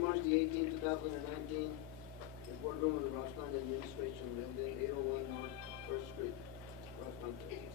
March the 18th, 2019, the boardroom of the Roscommon Administration Building, 801 North First Street, Roscommon, Texas.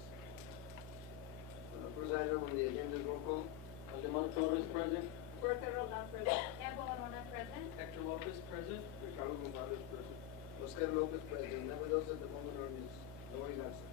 First item on the agenda is roll call. Aldemar Torres present. Bertha Roldán present. Amber Lorona present. Hector Lopez present. Ricardo Gonzalez present. Oscar Lopez present. Nevertheless, at the moment are Ms. Lori Garza.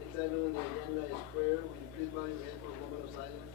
Next item on the agenda is prayer. Will you please bow your head for a moment of silence?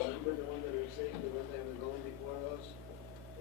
Remember the ones that are sick, the ones that have gone before us,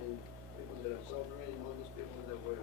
and people that are suffering, and all those people that were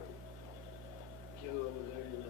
killed over there in,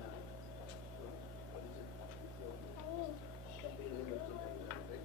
what is it? Finland or something like that, okay?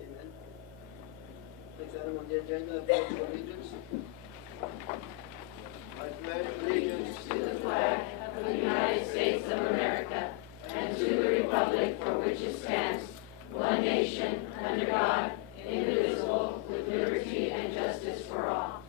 Amen. Next item on the agenda, pledge of allegiance. I pledge allegiance to the flag of the United States of America and to the republic for which it stands, one nation, under God, indivisible, with liberty and justice for all.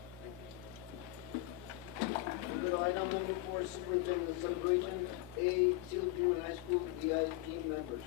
Little item number 4, superintendent celebration, A, Seal Junior High School DI team members.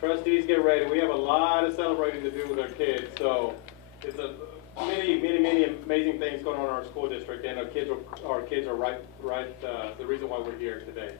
Trustees, get ready. We have a lot of celebrating to do with our kids. So it's a many amazing things going on in our school district, and our kids are right the reason why we're here today.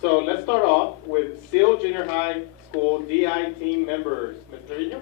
So let's start off with Seal Junior High School DI team members. Mr. Trevino?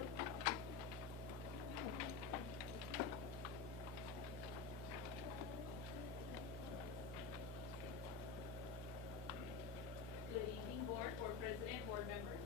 Good evening, board president, board members.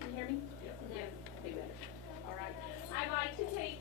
Can you hear me? Yes. Okay, better. All right. I'd like to take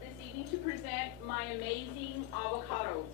this evening to present my amazing avocados.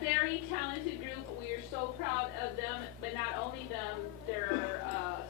Very talented group. We are so proud of them, but not only them, they're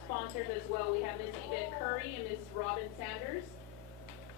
sponsors as well. We have Ms. Yvette Curry and Ms. Robin Sanders.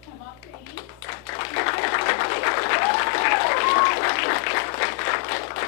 Come up, ladies.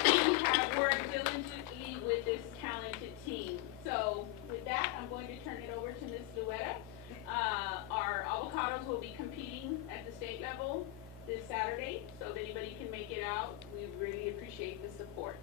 We have worked diligently with this talented team. So with that, I'm going to turn it over to Ms. Luetta. Our avocados will be competing at the state level this Saturday, so if anybody can make it out, we really appreciate the support.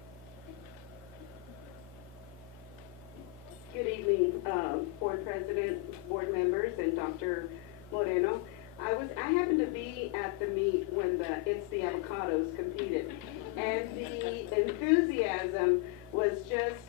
Good evening, board president, board members, and Dr. Moreno. I happened to be at the meet when It's the Avocados competed, and the enthusiasm was just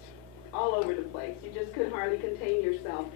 all over the place. You just could hardly contain yourself.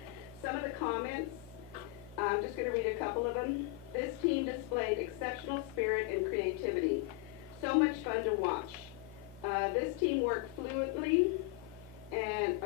Some of the comments, I'm just going to read a couple of them. This team displayed exceptional spirit and creativity. So much fun to watch. This team worked fluently and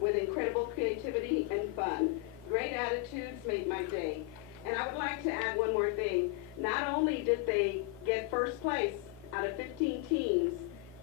with incredible creativity and fun. Great attitudes made my day. And I would like to add one more thing. Not only did they get first place out of 15 teams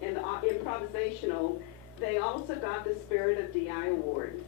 in the improvisational, they also got the Spirit of DI Award.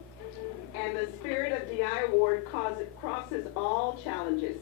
And the Spirit of DI Award crosses all challenges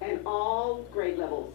and all grade levels.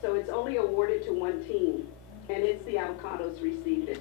So it's only awarded to one team, and it's the Avocados received it.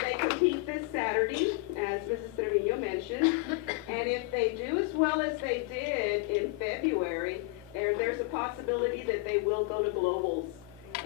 They compete this Saturday, as Mrs. Trevino mentioned, and if they do as well as they did in February, there's a possibility that they will go to Globals.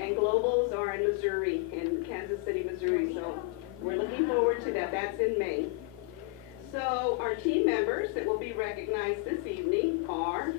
And Globals are in Missouri, in Kansas City, Missouri, so we're looking forward to that. That's in May. So our team members that will be recognized this evening are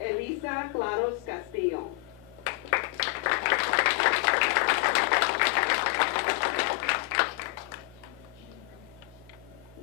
Elisa Claros Castillo,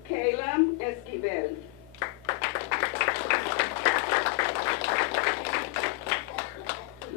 Kayla Esquivel,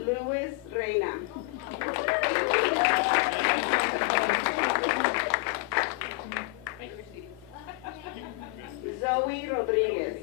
Luis Reina, Zoe Rodriguez,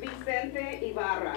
Vicente Ibarra,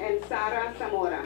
and Sara Zamora.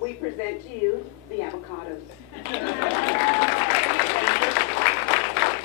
We present to you the Avocados.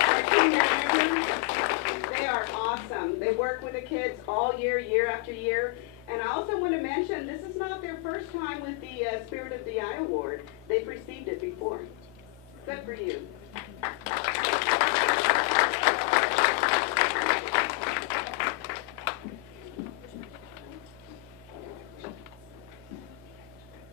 Our team members, they are awesome. They work with the kids all year, year after year. And I also want to mention, this is not their first time with the Spirit of the Eye Award. They've received it before. Good for you.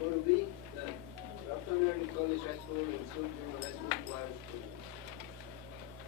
Photo B, the Uptown American College High School and Silver Junior High School choir student.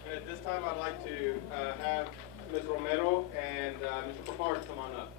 And at this time, I'd like to have Ms. Romero and Mr. Picard come on up.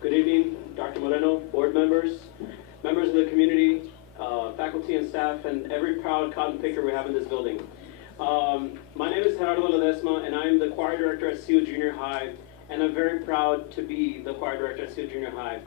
Good evening, Dr. Moreno, board members, members of the community, faculty and staff, and every proud cotton picker we have in this building. My name is Gerardo Ledesma, and I'm the choir director at Seal Junior High, and I'm very proud to be the choir director at Seal Junior High.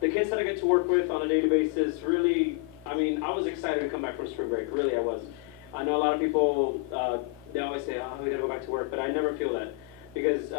The kids that I get to work with on a daily basis really, I mean, I was excited to come back from spring break, really I was. I know a lot of people, they always say, oh, we gotta go back to work, but I never feel that, because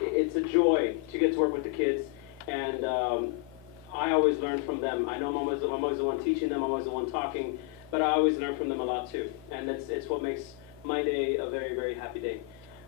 it's a joy to get to work with the kids. And I always learn from them. I know I'm always the one teaching them, I'm always the one talking, but I always learn from them a lot too. And it's what makes my day a very, very happy day.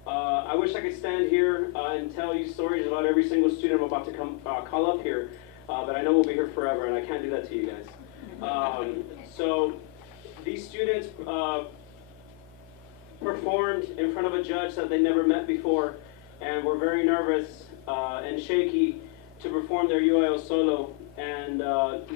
I wish I could stand here and tell you stories about every single student I'm about to call up here, but I know we'll be here forever, and I can't do that to you guys. So these students performed in front of a judge that they never met before, and were very nervous and shaky to perform their UIO solo, and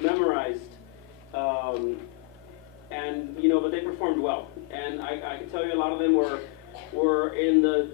memorized, and you know, but they performed well. And I can tell you, a lot of them were in the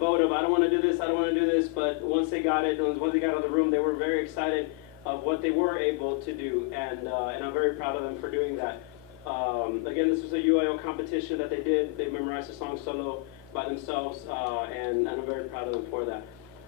boat of, I don't want to do this, I don't want to do this. But once they got it, once they got out of the room, they were very excited of what they were able to do, and I'm very proud of them for doing that. Again, this was a UIO competition that they did. They memorized the song solo by themselves, and I'm very proud of them for that.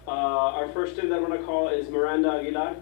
Our first student that we're going to call is Miranda Aguilar.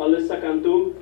Alyssa Cantu.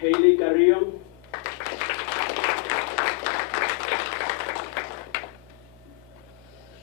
Hailey Carrillo.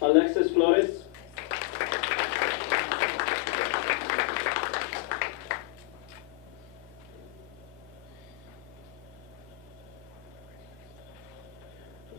Alexis Flores.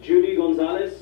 Judy Gonzalez.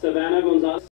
Savannah Gonzalez.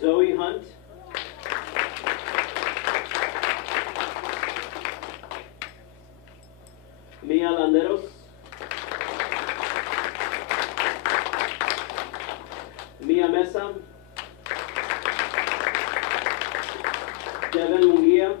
Zoe Hunt. Mia Landeros. Mia Mesa. Devin Munguia.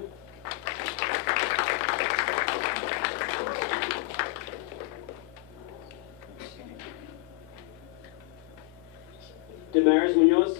Damaris Munoz.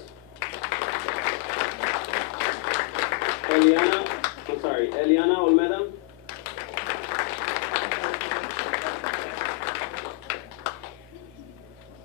Eliana Olmeda.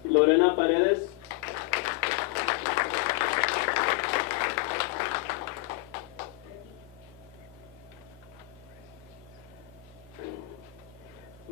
Lorena Paredes.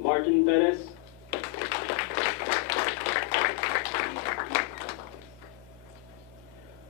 Martin Perez.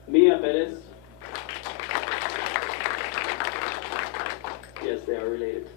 Mia Perez. Yes, they are related.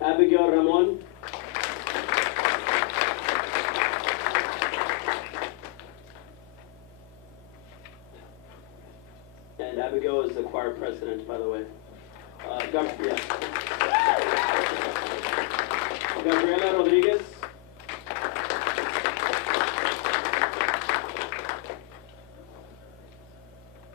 Abigail Ramon. And Abigail is the choir president, by the way. Gabriela Rodriguez.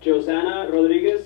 Josanna Rodriguez.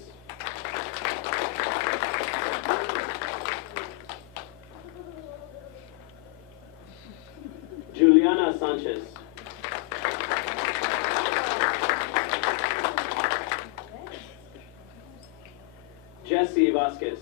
Juliana Sanchez. Jesse Vasquez.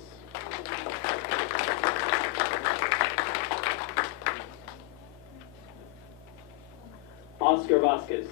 Oscar Vasquez.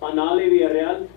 Anali Villarreal.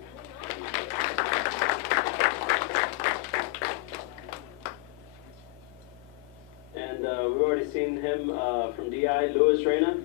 And we've already seen him from DI, Luis Reyna.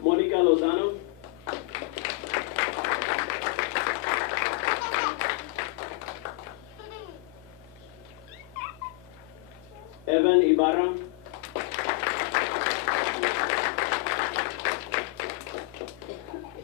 Monica Lozano. Evan Ibarra.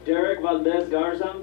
Derek Valdez Garza.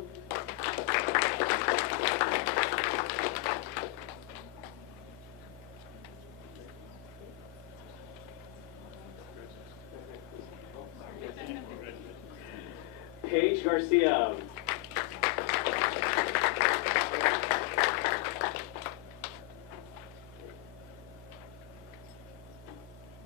Paige Garcia.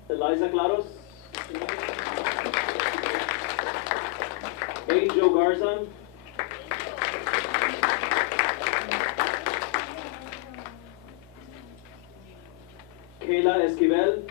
Eliza Claros. Angel Garza. Kayla Esquivel.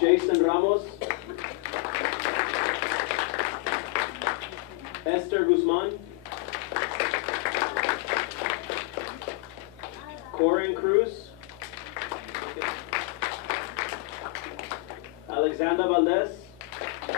Jason Ramos. Esther Guzman. Corin Cruz. Alexandra Valdez. I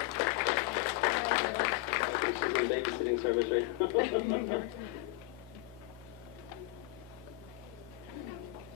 think she's in babysitting service right now.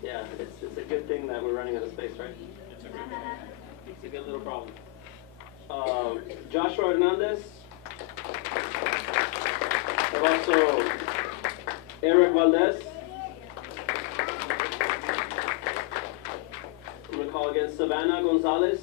Yeah, it's a good thing that we're running out of space, right? It's a good little problem. Joshua Hernandez. And also Eric Valdez. I'm going to call again Savannah Gonzalez.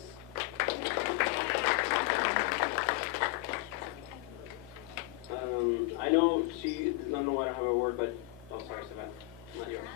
I know she doesn't know why I don't have a word, but oh, sorry, Savannah, not yours.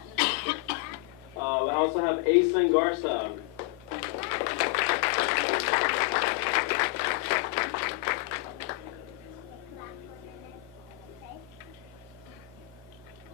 We also have Aislinn Garza.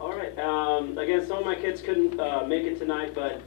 All right. Again, some of my kids couldn't make it tonight, but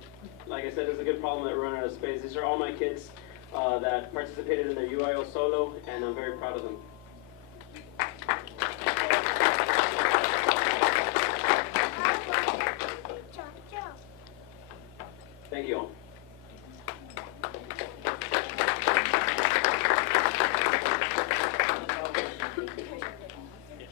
like I said, it's a good problem that we're running out of space. These are all my kids that participated in the UIO solo, and I'm very proud of them. Thank you all.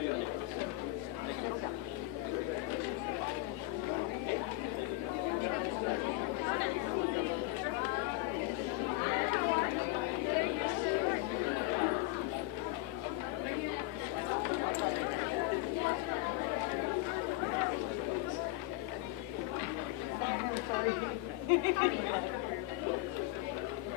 No,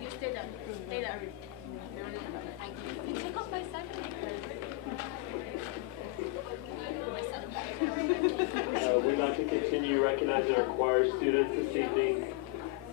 you stay there. Stay there. You took off my We'd like to continue recognizing our choir students this evening.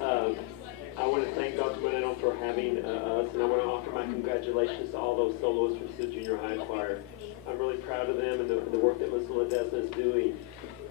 I want to thank Dr. Moreno for having us, and I want to offer my congratulations to all those soloists from Seal Junior High Choir. I'm really proud of them and the work that Ms. Ledesma is doing.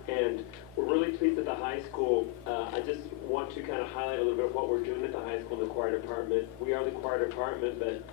And we're really pleased at the high school. I just want to kind of highlight a little bit of what we're doing at the high school in the choir department. We are the choir department, but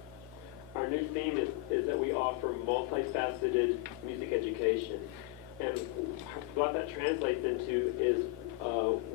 our new theme is that we offer multifaceted music education. And what that translates into is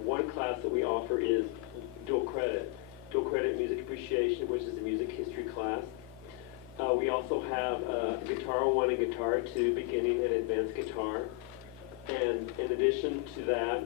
one class that we offer is dual credit music appreciation, which is a music history class. We also have Guitar 1 and Guitar 2, beginning and advanced guitar. And in addition to that,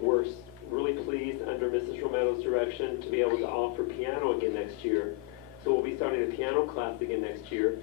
we're really pleased under Mrs. Romano's direction to be able to offer piano again next year. So we'll be starting a piano class again next year.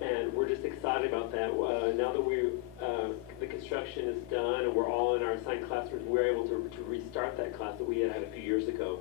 And we're just excited about that. Now that the construction is done and we're all in our assigned classrooms, we're able to restart that class that we had a few years ago.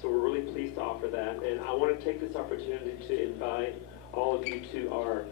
So we're really pleased to offer that. And I want to take this opportunity to invite all of you to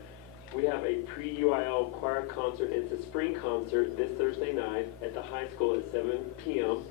we have a pre-UIL choir concert. It's a spring concert this Thursday night at the high school at 7 p.m.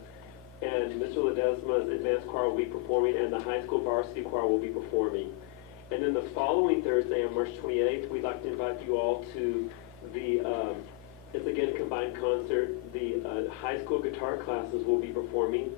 And Mr. Ledesma's advanced choir will be performing, and the high school varsity choir will be performing. And then the following Thursday, on March 28th, we'd like to invite you all to the, it's again a combined concert. The high school guitar classes will be performing,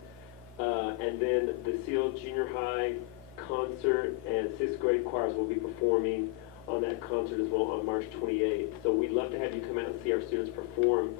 and then the Seal Junior High concert and 6th grade choirs will be performing on that concert as well on March 28th. So we'd love to have you come out and see our students perform.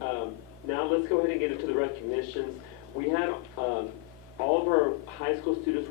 Now let's go ahead and get into the recognitions. We had all of our high school students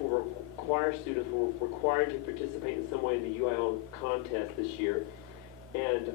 choir students were required to participate in some way in the UIL contest this year. And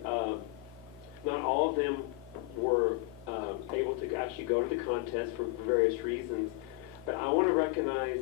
not all of them were able to actually go to the contest for various reasons. But I want to recognize,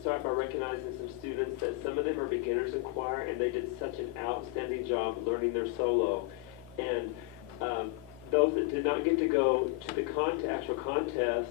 start by recognizing some students that some of them are beginners in choir, and they did such an outstanding job learning their solo. And those that did not get to go to the actual contest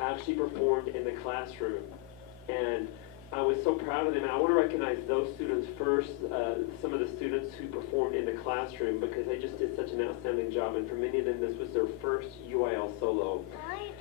actually performed in the classroom. And I was so proud of them, and I want to recognize those students first, some of the students who performed in the classroom, because they just did such an outstanding job, and for many of them this was their first UIL solo.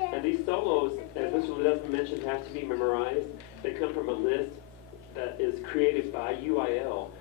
And these solos, as Mr. Ledesma mentioned, have to be memorized. They come from a list that is created by UIL,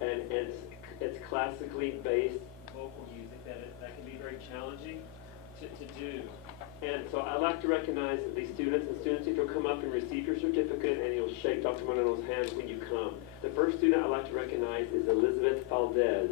and it's classically based vocal music that can be very challenging to do. And so I'd like to recognize these students, and students, if you'll come up and receive your certificate, and you'll shake Dr. Moreno's hand when you come. The first student I'd like to recognize is Elizabeth Valdez.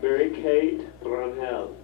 Mary Kate Rangel.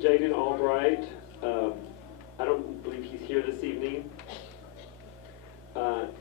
Jaden Albright, I don't believe he's here this evening.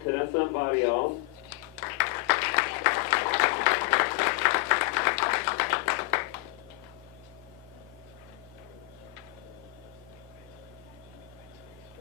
Teresa Varial.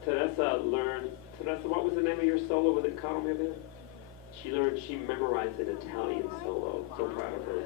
Teresa Teresa learned, Teresa, what was the name of your solo? Was it Caro Me Bene? She memorized an Italian solo. So proud of her.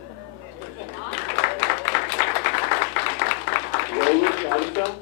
Roland Garza.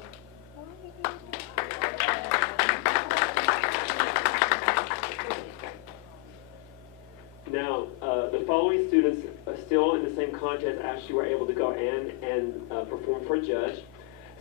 Now, the following students still in the same contest actually were able to go in and perform for a judge.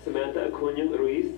Samantha Acuna Ruiz.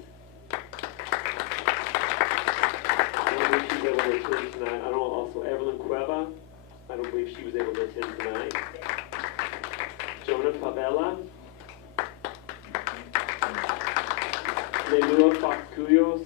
I don't believe she was able to attend tonight. I don't know, also Evelyn Cueva. I don't believe she was able to attend tonight. Jonah Favela. Leonora Fox Cuyos.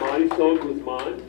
Marisol Guzman.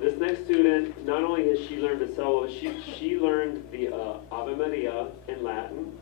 This next student, not only has she learned the solo, she learned the Ave Maria in Latin,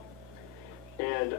and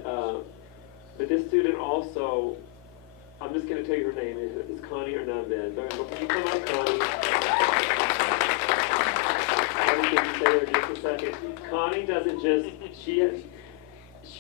but this student also, I'm just going to tell you her name, is Connie Hernandez. Can you come up, Connie? Connie, can you stay there just a second? Connie doesn't just, she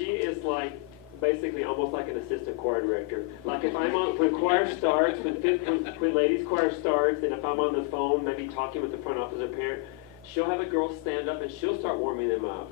is like, basically almost like an assistant choir director. Like if I'm on, when choir starts, when ladies choir starts, and if I'm on the phone, maybe talking with the front office or parent, she'll have a girl stand up and she'll start warming them up.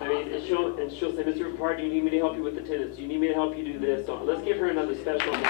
I mean, and she'll say, Mr. Ripard, do you need me to help you with attendance? Do you need me to help you do this? So let's give her another special hand.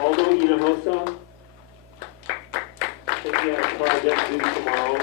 Aldo Hinojosa. I think we have a project due tomorrow.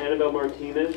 Annabelle Martinez.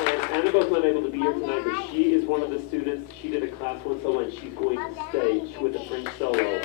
And Annabelle's not able to be here tonight, but she is one of the students. She did a class 1 solo, and she's going to stage with a French solo.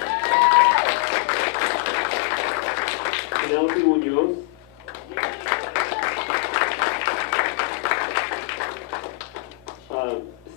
Penelope Munoz.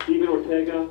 Steven Ortega.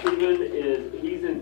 Steven he's in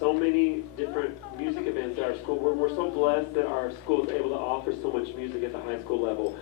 so many different music events at our school. We're so blessed that our school is able to offer so much music at the high school level.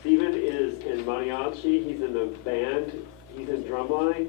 Steven is in mariachi, he's in the band, he's in drumline,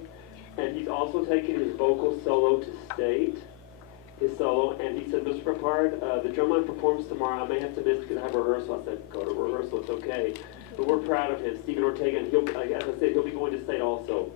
and he's also taking his vocal solo to state, his solo, and he said, Mr. Ripard, the drumline performs tomorrow. I may have to miss because I have rehearsal. I said, go to rehearsal, it's okay. But we're proud of him, Steven Ortega, and he'll, as I said, he'll be going to state also.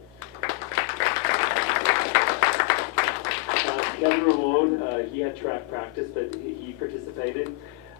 Kevin Ramon, he had track practice, but he participated.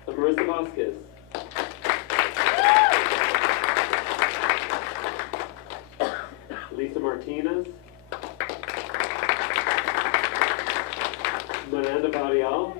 Marissa Vasquez. Lisa Martinez. Miranda Varial.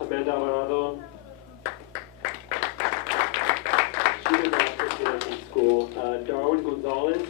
Amanda Alvarado. She was also student in school. Darwin Gonzalez.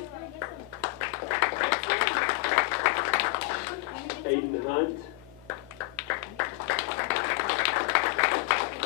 Aiden Hunt.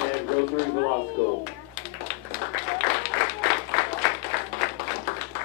And Rosemary Velasco.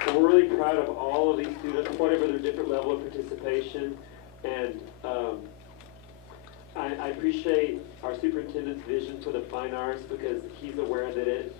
So we're really proud of all of these students, whatever their different level of participation. And I appreciate our superintendent's vision for the fine arts because he's aware that it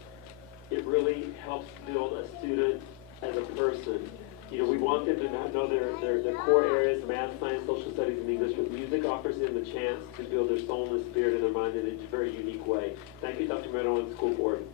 really helps build a student as a person. You know, we want them to know their core areas, math, science, social studies, and English, but music offers them the chance to build their soul and spirit and their mind in a very unique way. Thank you, Dr. Moreno and the school board.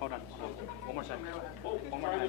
Hold on. One more second. One more time.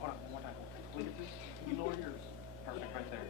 Hold on, one more time. Please, you lower yours. Perfect, right there.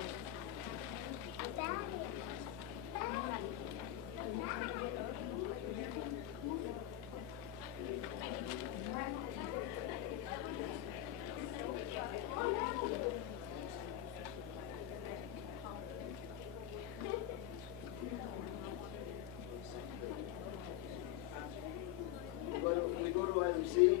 We go to item C,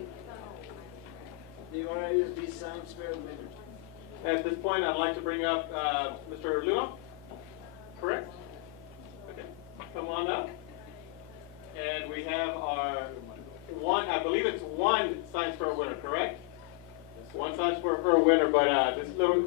the RISD Science Fair winner. At this point, I'd like to bring up Mr. Luna, correct? Okay, come on up. And we have our one, I believe it's one Science Fair winner, correct? One Science Fair winner, but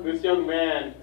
this young man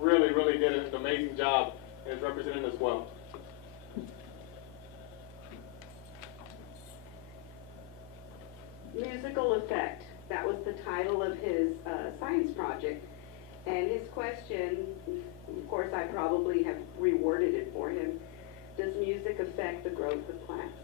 really did an amazing job and is representing us well. Musical effect. That was the title of his science project. And his question, of course, I probably have reworded it for him. Does music affect the growth of plants?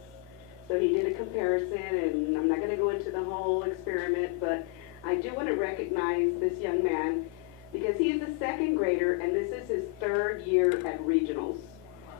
So he did a comparison, and I'm not going to go into the whole experiment, but I do want to recognize this young man because he is a second grader, and this is his third year at regionals.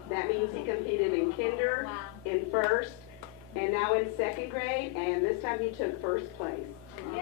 That means he competed in kinder, in first, and now in second grade, and this time he took first place. I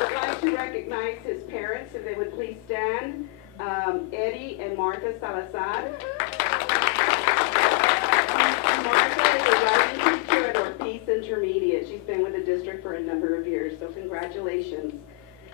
would like to recognize his parents, if they would please stand, Eddie and Martha Salazar. Martha is a writing teacher at Ortiz Intermediate. She's been with the district for a number of years, so congratulations.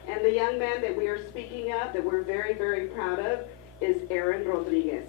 And the young man that we are speaking of, that we're very, very proud of, is Aaron Rodriguez.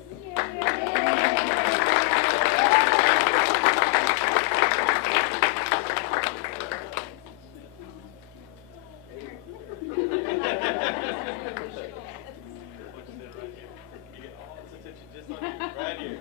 Right here.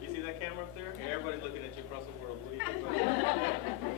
You see that camera up there? Everybody's looking at you across the world. What do you think about that?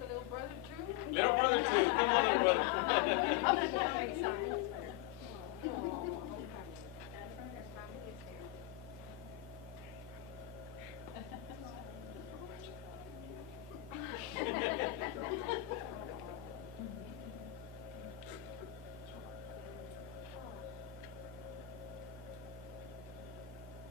Little brother too. Come on, little brother.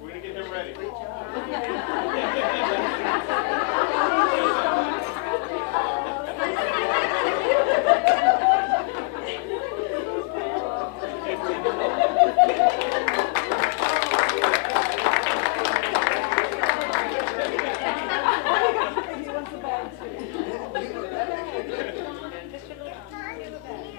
We're going to get him ready.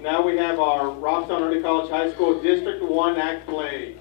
Now we have our Robstown Early College High School District 1 Act Play.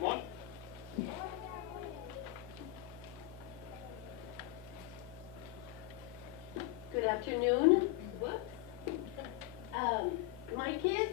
One. Good afternoon. My kids,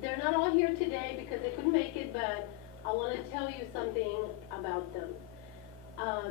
they're not all here today because they couldn't make it, but I want to tell you something about them.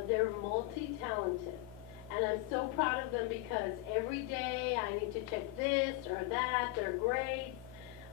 They're multi-talented, and I'm so proud of them because every day I need to check this or that, their grades,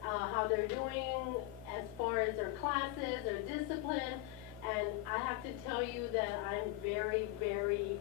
how they're doing as far as their classes, their discipline, and I have to tell you that I'm very, very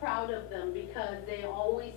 proud of them because they always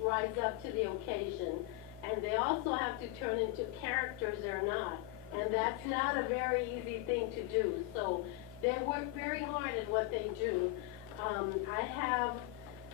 rise up to the occasion. And they also have to turn into characters they're not. And that's not a very easy thing to do. So they work very hard at what they do. I have,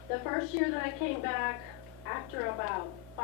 the first year that I came back,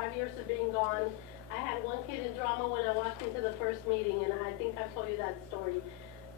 5 years of being gone. I had one kid in drama when I walked into the first meeting, and I think I've told you that story.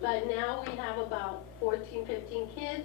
But now we have about 14, 15 kids.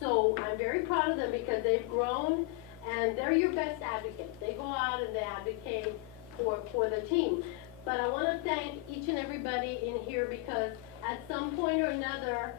So I'm very proud of them because they've grown, and they're your best advocates. They go out and they advocate for the team. But I want to thank each and everybody in here because at some point or another,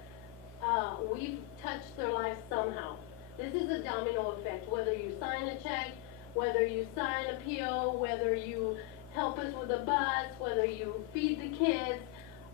we've touched their lives somehow. This is a domino effect, whether you sign a check, whether you sign a PO, whether you help us with a bus, whether you feed the kids.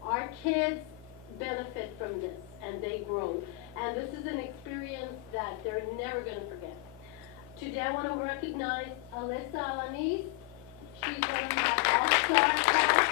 Our kids benefit from this, and they grow. And this is an experience that they're never going to forget. Today I want to recognize Alyssa Alanis. She's one of my all-star class.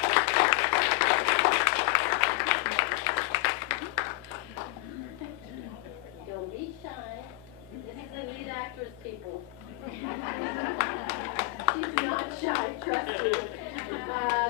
Don't be shy. This is the lead actress, people. She's not shy, trust me.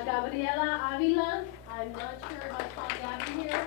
Gabriela Avila. I'm not sure if I saw Gabby here.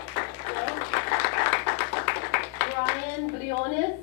No. Brian Briones.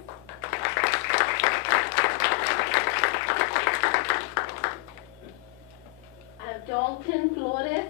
I have Dalton Flores.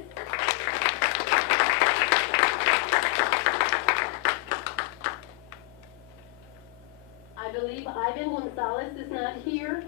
I believe Ivan Gonzalez is not here.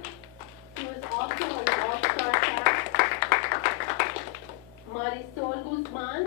He was also on the all-star cast. Marisol Guzman.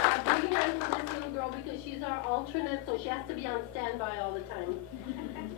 I'm big hand for this little girl because she's our alternate, so she has to be on standby all the time.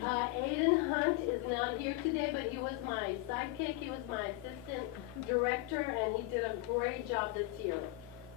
Aiden Hunt is not here today, but he was my sidekick. He was my assistant director, and he did a great job this year.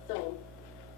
So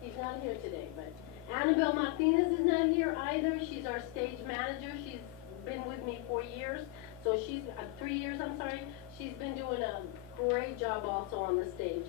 he's not here today, but Annabelle Martinez is not here either. She's our stage manager. She's been with me 4 years, so she's 3 years, I'm sorry. She's been doing a great job also on the stage.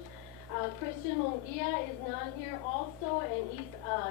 Christian Munguia is not here also, and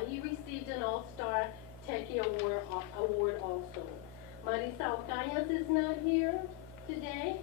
he received an All-Star Techie Award also. Marisa Ocañas is not here today.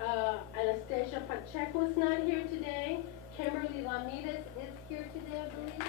Anastasia Pacheco is not here today. Kimberly Ramirez is here today, I believe.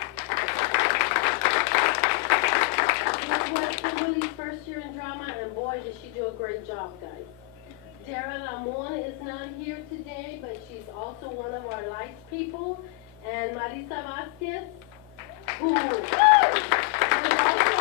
This was Kimberly's first year in drama, and boy, did she do a great job, guys. Dara Ramon is not here today, but she's also one of our lights people. And Marisa Vasquez, who was also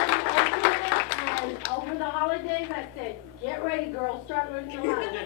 an alternate, and over the holidays I said, get ready girl, start learning the lines.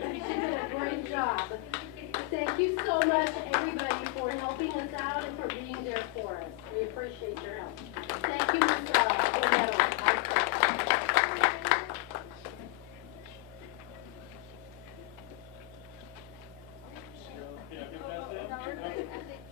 So she did a great job. Thank you so much everybody for helping us out and for being there for us. We appreciate your help. Thank you, Ms. Romero.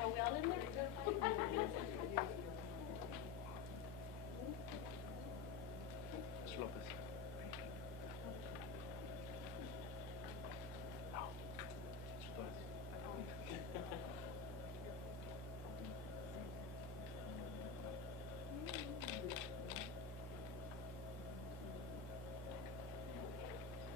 Are we all in there?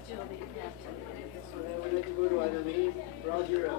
Mr. Lopez. We'd like to go to item E. Roger,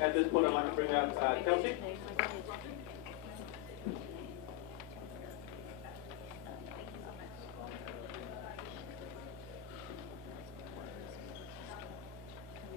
At this point, I'd like to bring up Kelsey.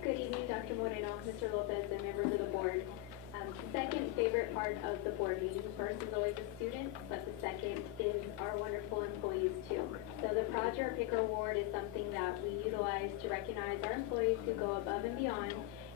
Good evening, Dr. Moreno, Mr. Lopez, and members of the board. Second favorite part of the board meeting, first is always the students, but the second is our wonderful employees too. So the Project Picker Award is something that we utilize to recognize our employees who go above and beyond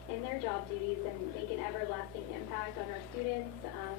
in their job duties and make an everlasting impact on our students,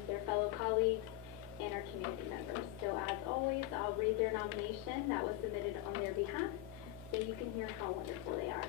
their fellow colleagues, and our community members. So as always, I'll read their nomination that was submitted on their behalf. so you can hear how wonderful they are.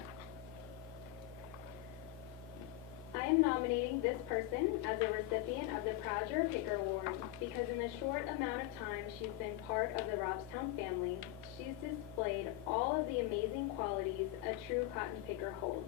I am nominating this person as a recipient of the Proud You're a Picker Award because in the short amount of time she's been part of the Robstown family, she's displayed all of the amazing qualities a true cotton picker holds.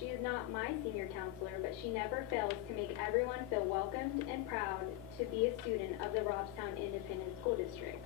She is not my senior counselor, but she never fails to make everyone feel welcomed and proud to be a student of the Robstown Independent School District.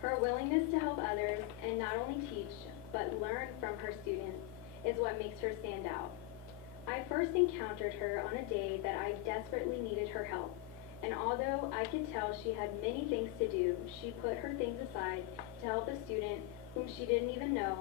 Her willingness to help others and not only teach, but learn from her students is what makes her stand out. I first encountered her on a day that I desperately needed her help, and although I could tell she had many things to do, she put her things aside to help a student whom she didn't even know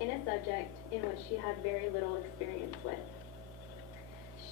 in a subject in which she had very little experience with.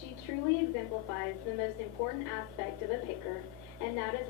She truly exemplifies the most important aspect of a picker, and that is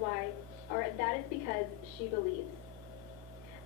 because she believes.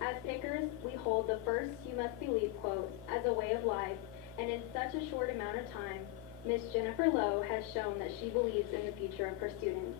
As pickers, we hold the first "you must believe" quote as a way of life, and in such a short amount of time, Ms. Jennifer Lowe has shown that she believes in the future of her students.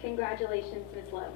Congratulations, Ms. Lowe.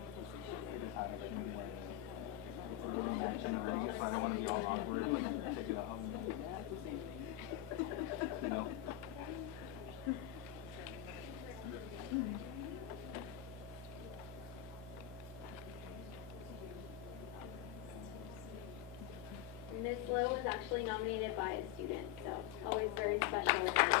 Ms. Lowe was actually nominated by a student, so always very special with her.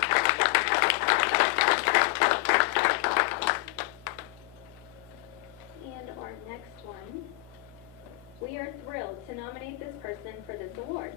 And our next one, we are thrilled to nominate this person for this award.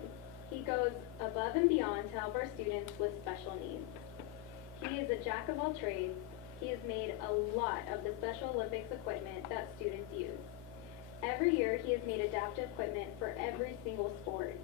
He goes above and beyond to help our students with special needs. He is a jack of all trades. He has made a lot of the Special Olympics equipment that students use. Every year, he has made adaptive equipment for every single sport.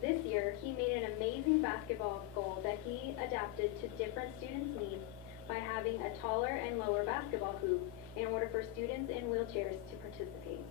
This year, he made an amazing basketball goal that he adapted to different students' needs by having a taller and lower basketball hoop in order for students in wheelchairs to participate.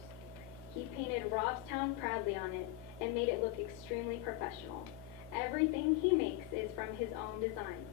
He painted Robstown proudly on it and made it look extremely professional. Everything he makes is from his own design,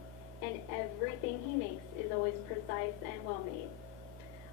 and everything he makes is always precise and well made.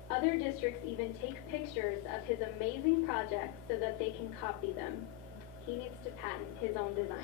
Other districts even take pictures of his amazing projects so that they can copy them. He needs to patent his own design.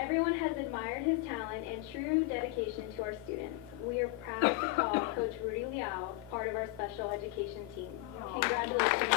Everyone has admired his talent and true dedication to our students. We are proud to call Coach Rudy Liao part of our special education team. Congratulations.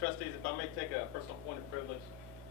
Trustees, if I may take a personal point of privilege,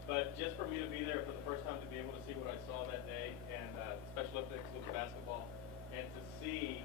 but just for me to be there for the first time, to be able to see what I saw that day and Special Olympics with basketball, and to see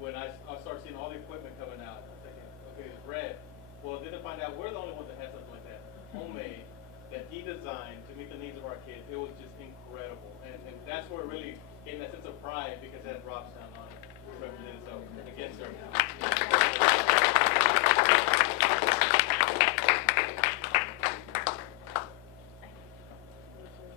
when I start seeing all the equipment coming out, I'm thinking, okay, it's red. Well, then to find out we're the only ones that had something like that, homemade, that he designed to meet the needs of our kids. It was just incredible, and that's where it really gave that sense of pride because it had Robstown on it, represented. So again, sir.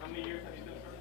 How many years have you been serving?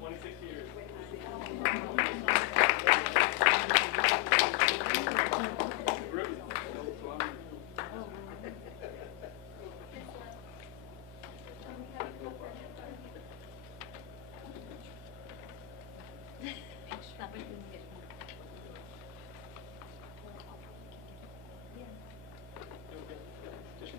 26 years.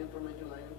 informational items?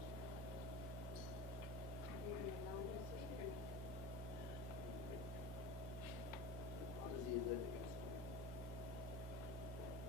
Honestly, is that the case?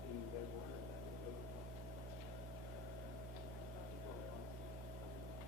You guys want it?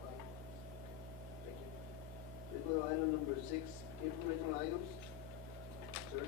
Fine. Thank you. We go to item number 6, informational items. Sir?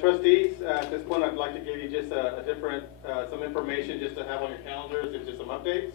Trustees, at this point, I'd like to give you just a different, some information just to have on your calendars and just some updates.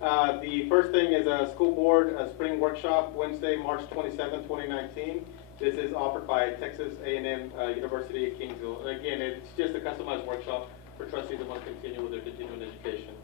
The first thing is a school board spring workshop, Wednesday, March 27, 2019. This is offered by Texas A&M University at Kingsville. Again, it's just a customized workshop for trustees that want to continue with their continuing education.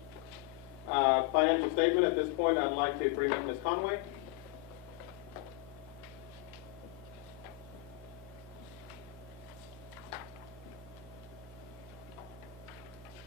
Financial statement, at this point, I'd like to bring up Ms. Conway.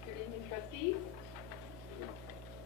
Good evening, trustees.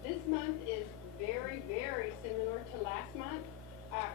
This month is very, very similar to last month.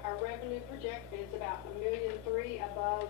Our revenue project is about $1.3 million above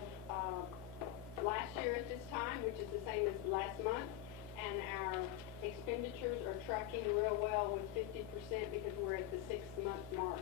last year at this time, which is the same as last month. And our expenditures are tracking real well with 50% because we're at the 6-month mark.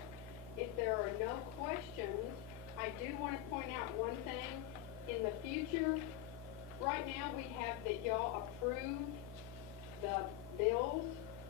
If there are no questions, I do want to point out one thing. In the future, right now we have that y'all approve the bills.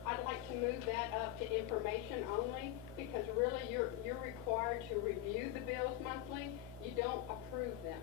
I'd like to move that up to information only because really you're required to review the bills monthly. You don't approve them.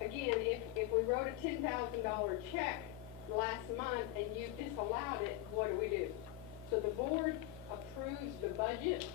Again, if we wrote a $10,000 check last month and you disallowed it, what do? So the board approves the budget,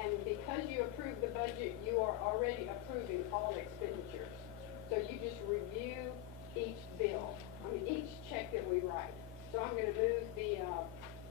and because you approve the budget, you are already approving all expenditures. So you just review each bill, each check that we write. So I'm going to move the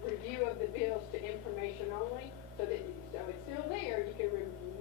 review of the bills to information only, so it's still there. You can review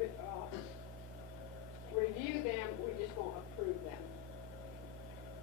them. We just won't approve them.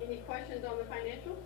Any questions on the financials?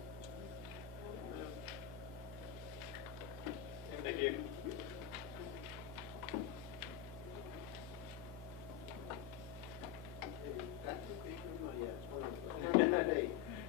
Thank you.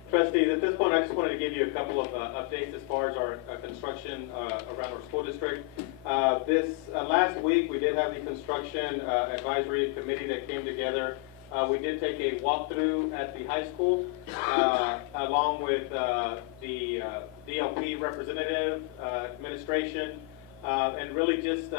Trustees, at this point, I just wanted to give you a couple of updates as far as our construction around our school district. This last week, we did have the construction advisory committee that came together. We did take a walkthrough at the high school, along with the DLP representative, administration, and really just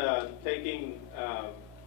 taking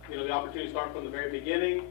the opportunity to start from the very beginning,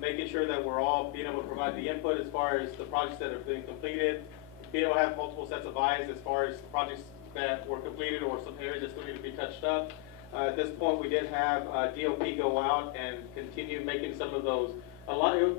making sure that we're all being able to provide the input as far as the projects that are being completed, being able to have multiple sets of eyes as far as projects that were completed or some areas that still need to be touched up. At this point, we did have DOP go out and continue making some of those. A lot of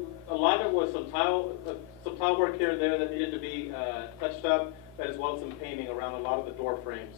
it was some tile work here and there that needed to be touched up, as well as some painting around a lot of the door frames.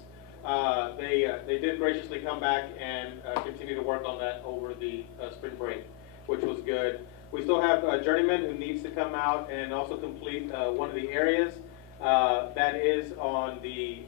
They did graciously come back and continue to work on that over the spring break, which was good. We still have a journeyman who needs to come out and also complete one of the areas. That is on the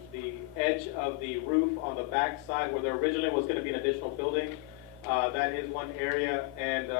edge of the roof on the back side where there originally was going to be an additional building. That is one area, and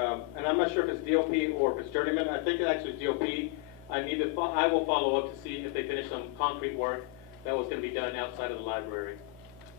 I'm not sure if it's DOP or if it's journeyman. I think it actually is DOP. I will follow up to see if they finish some concrete work that was going to be done outside of the library.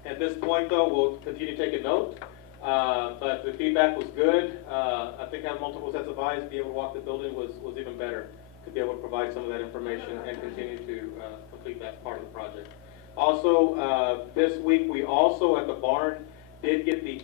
At this point, though, we'll continue to take a note. But the feedback was good. I think having multiple sets of eyes to be able to walk the building was even better, to be able to provide some of that information and continue to complete that part of the project. Also, this week we also at the barn did get the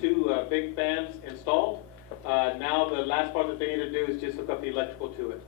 two big fans installed. Now the last part that they need to do is just hook up the electrical to it.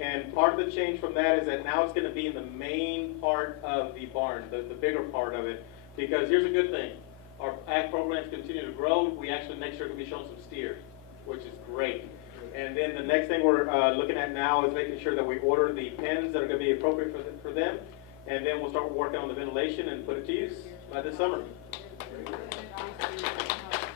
And part of the change from that is that now it's going to be in the main part of the barn, the bigger part of it. Because here's a good thing. Our ag programs continue to grow. We actually next year are going to be showing some steers, which is great. And then the next thing we're looking at now is making sure that we order the pens that are going to be appropriate for them. And then we'll start working on the ventilation and put it to use by this summer.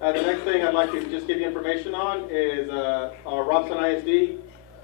The next thing I'd like to just give you information on is our Robson ISD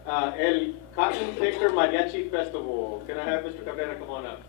El Cotton Picker Mariachi Festival. Can I have Mr. Cabrera come on up?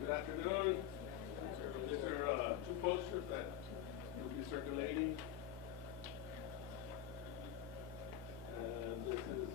Good afternoon. These are two posters that will be circulating. And this is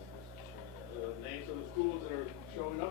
the names of the schools that are showing up.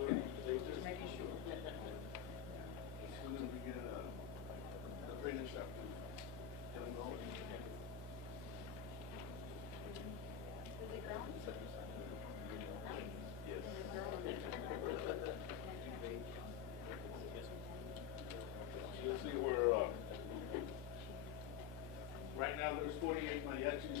mariachis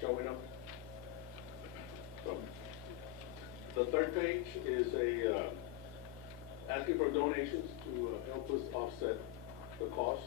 showing up. So, the third page is asking for donations to help us offset the cost.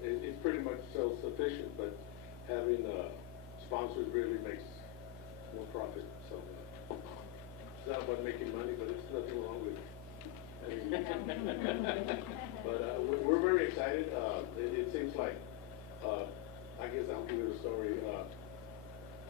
It's pretty much self-sufficient, but having sponsors really makes more profit. So it's not about making money, but it's nothing wrong with it. But we're very excited. It seems like, I guess I'll give you the story.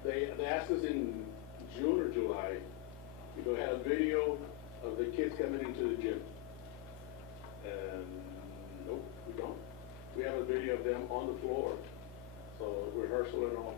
They asked us in June or July to have a video of the kids coming into the gym. And nope, we don't. We have a video of them on the floor, so rehearsal and all.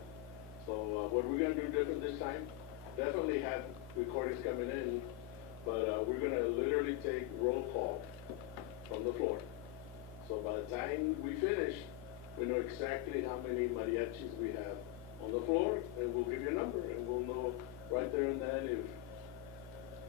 So what we're gonna do different this time, definitely have recordings coming in, but we're gonna literally take roll call from the floor. So by the time we finish, we know exactly how many mariachis we have on the floor, and we'll give you a number, and we'll know right there and then if,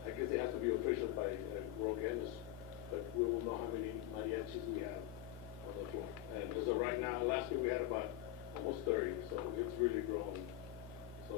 I guess it has to be official by Royal Canis, but we will know how many mariachis we have on the floor. And as of right now, last year we had about almost 30, so it's really grown. So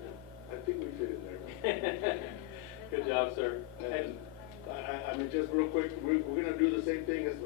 yeah, I think we fit in there. Good job, sir. And I mean, just real quick, we're gonna do the same thing as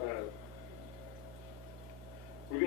we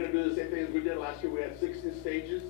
did last year. We had 16 stages,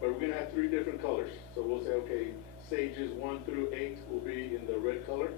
but we're gonna have 3 different colors. So we'll say, okay, stages 1 through 8 will be in the red color.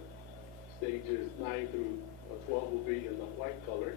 Stages 9 through 12 will be in the white color,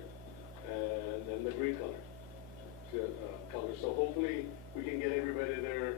and then the green color. So hopefully we can get everybody there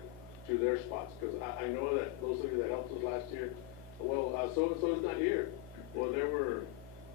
to their spots, because I know that those of you that helped us last year, well, so-and-so is not here. Well, they were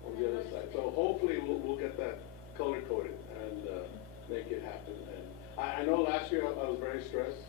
on the other side. So hopefully we'll get that color coded and make it happen. And I know last year I was very stressed.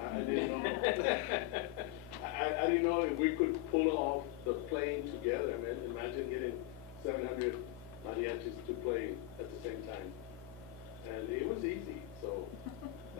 I didn't know. I didn't know if we could pull off the playing together. I mean, imagine getting 700 mariachis to play at the same time. And it was easy. So,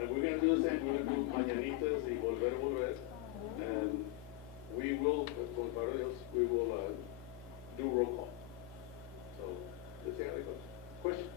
and we're gonna do the same. We're gonna do Mañanitas y Volver a Volver. And we will, con favor de Dios, we will do roll call. So, let's see how it goes. Questions?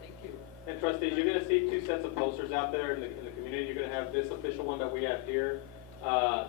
Thank you. And trustees, you're gonna see 2 sets of posters out there in the community. You're gonna have this official one that we have here.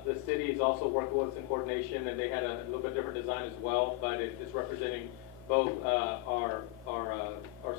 The city is also working with us in coordination, and they had a little bit different design as well, but it's representing both our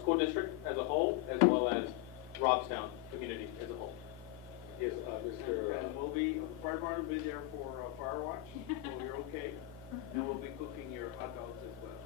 school district as a whole, as well as Robstown community as a whole. Yes, Mr. And we'll be, the fire department will be there for fire watch, so you're okay. And we'll be cooking your hot dogs as well.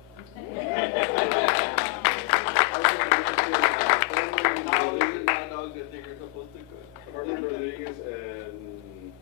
Hot dogs that they're supposed to cook. Department Rodriguez and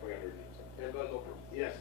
forgot her name. Eva Lopez. Yes.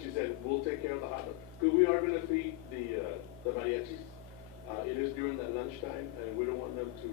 She said we'll take care of the hot dogs. Because we are going to feed the mariachis. It is during that lunchtime, and we don't want them to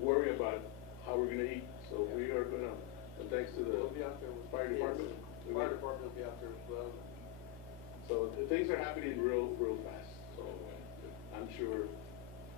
worry about how we're going to eat. So we are going to, and thanks to the We'll be out there with fire department. Fire department will be out there as well. So things are happening real fast. So I'm sure,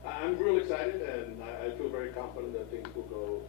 I'm real excited, and I feel very confident that things will go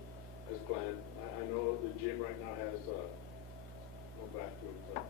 as planned. I know the gym right now has no bathroom, but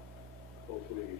hopefully,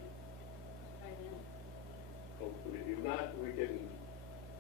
if not, we can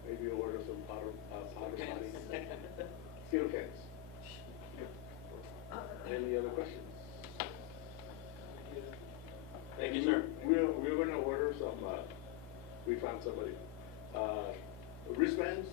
maybe order some powder potty. Skill cans. Any other questions? Thank you, sir. We're going to order some, we found somebody, wristbands,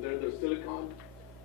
they're silicone.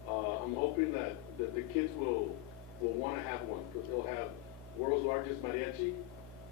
I'm hoping that the kids will want to have one, because they'll have World's Largest Mariachi,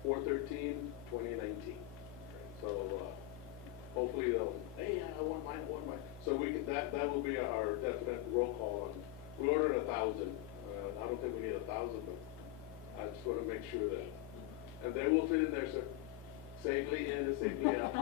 4/13/2019. So hopefully they'll, hey, I want mine. So we can, that will be our definite roll call on. We ordered 1,000. I don't think we need 1,000, but I just want to make sure that, and they will fit in there, sir. Safely in and safely out.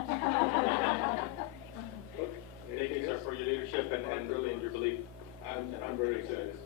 Okay. Thank you, sir, for your leadership and really your belief. I'm very excited.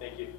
Thank you.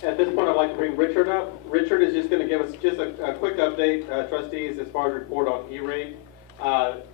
At this point, I'd like to bring Richard up. Richard is just going to give us just a quick update, trustees, as far as report on E-rate.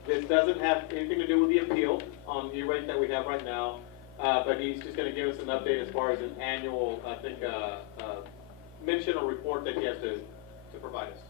This doesn't have anything to do with the appeal on E-rate that we have right now, but he's just going to give us an update as far as an annual, I think, mention or report that he has to to provide us.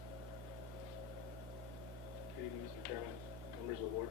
Good evening, Mr. Chairman, members of the board.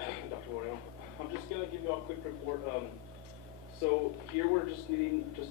Dr. Moreno. I'm just going to give you all a quick report. So here we're just needing to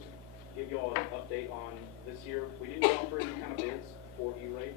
give you all an update on this year. We didn't offer any kind of bids for E-rate.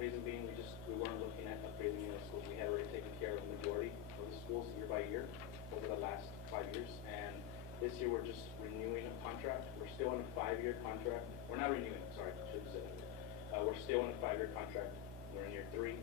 Reason being, we weren't looking at upgrading any of the schools. We had already taken care of the majority of the schools year by year over the last 5 years. And this year we're just renewing a contract. We're still on a 5-year contract. We're not renewing, sorry, I should have said that. We're still on a 5-year contract. We're in year 3.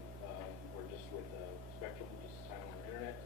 We're just with Spectrum, which is time on our internet,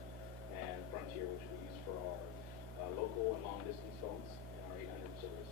and Frontier, which we use for our local and long distance phones and our 800 service.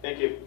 Thank you.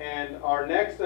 And our next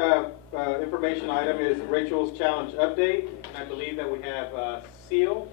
information item is Rachel's Challenge update. And I believe that we have Seal.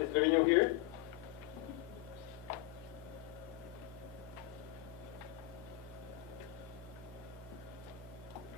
Is Trevino here?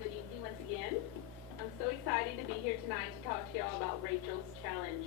Good evening once again. I'm so excited to be here tonight to talk to y'all about Rachel's Challenge.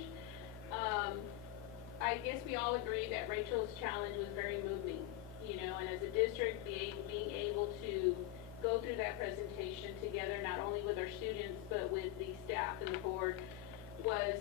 I guess we all agree that Rachel's Challenge was very moving, you know, and as a district, being able to go through that presentation together, not only with our students, but with the staff and the board, was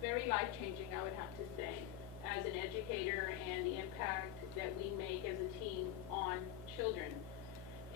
very life-changing, I would have to say, as an educator and the impact that we make as a team on children.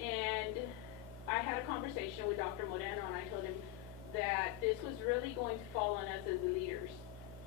And I had a conversation with Dr. Moreno, and I told him that this was really going to fall on us as the leaders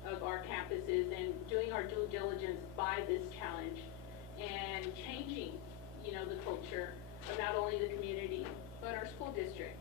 of our campuses and doing our due diligence by this challenge and changing, you know, the culture of not only the community, but our school district.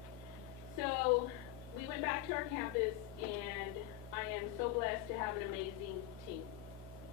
So we went back to our campus, and I am so blessed to have an amazing team.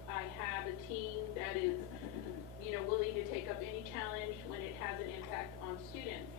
I have a team that is, you know, willing to take up any challenge when it has an impact on students.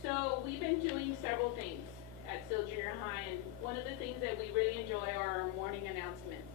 So we've been doing several things at Sill Junior High, and one of the things that we really enjoy are our morning announcements.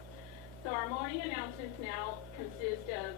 So our morning announcements now consist of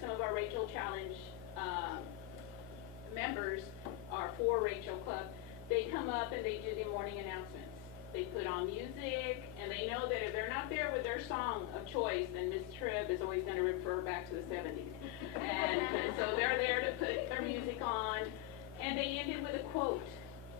some of our Rachel Challenge members, our 4 Rachel Club. They come up and they do the morning announcements. They put on music, and they know that if they're not there with their song of choice, then Ms. Tribb is always going to refer back to the 70s. And so they're there to put their music on, and they end it with a quote.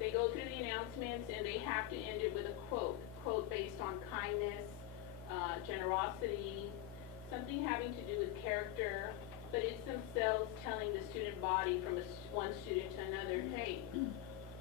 They go through the announcements, and they have to end it with a quote based on kindness, generosity, something having to do with character, but it's themselves telling the student body from one student to another, hey,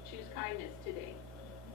choose kindness today.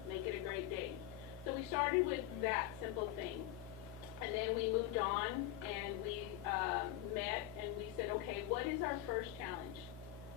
Make it a great day. So we started with that simple thing. And then we moved on, and we met, and we said, okay, what is our first challenge?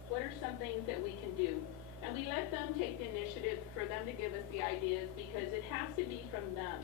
What are some things that we can do? And we let them take the initiative for them to give us the ideas, because it has to be from them.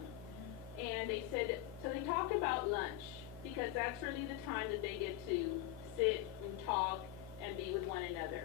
And they said, so they talked about lunch, because that's really the time that they get to sit and talk and be with one another.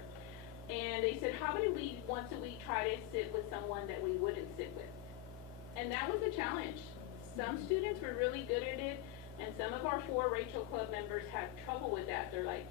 And they said, how about we once a week try to sit with someone that we wouldn't sit with? And that was a challenge. Some students were really good at it, and some of our 4 Rachel Club members had trouble with that. They're like,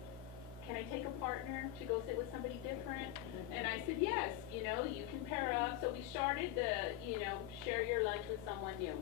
can I take a partner to go sit with somebody different? And I said, yes, you know, you can pair up. So we started the, you know, share your lunch with someone new.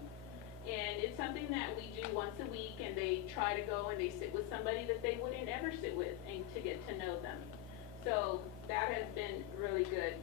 And it's something that we do once a week, and they try to go and they sit with somebody that they wouldn't ever sit with, and to get to know them. So that has been really good.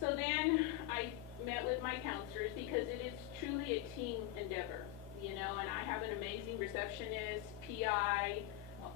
So then I met with my counselors, because it is truly a team endeavor, you know, and I have an amazing receptionist, PI,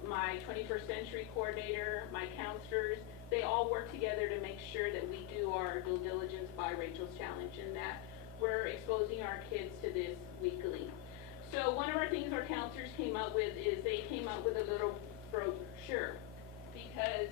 my 21st Century coordinator, my counselors. They all work together to make sure that we do our due diligence by Rachel's Challenge, and that we're exposing our kids to this weekly. So one of our things our counselors came up with is they came up with a little brochure, because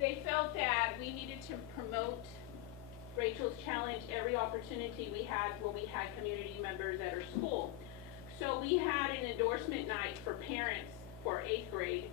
they felt that we needed to promote Rachel's Challenge every opportunity we had when we had community members at our school. So we had an endorsement night for parents for 8th grade,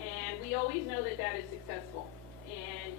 and we always know that that is successful. And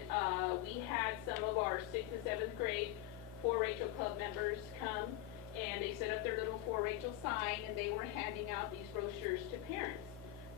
we had some of our 6th and 7th grade 4 Rachel Club members come, and they set up their little 4 Rachel sign, and they were handing out these brochures to parents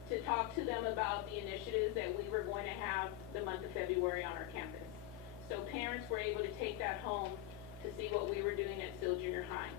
to talk to them about the initiatives that we were going to have the month of February on our campus. So parents were able to take that home to see what we were doing at Sill Junior High.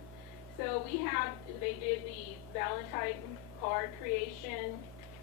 So they did the Valentine card creation.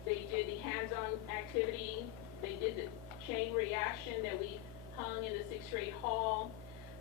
They did the hands-on activity. They did the chain reaction that we hung in the sixth grade hall.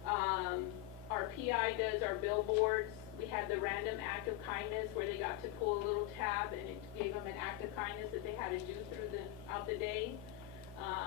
Our PI does our billboards. We had the random act of kindness where they got to pull a little tab and it gave them an act of kindness that they had to do throughout the day.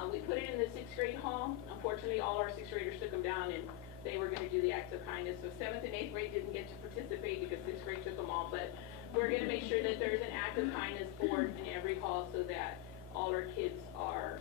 We put it in the sixth grade hall. Unfortunately, all our sixth graders took them down and they were going to do the acts of kindness. So 7th and 8th grade didn't get to participate because 6th grade took them all. But we're going to make sure that there's an act of kindness board in every hall so that all our kids are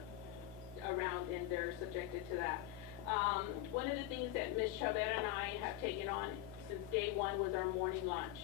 around and they're subjected to that. One of the things that Ms. Chavera and I have taken on since day one was our morning lunch.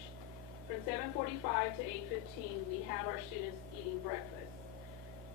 From 7:45 to 8:15, we have our students eating breakfast.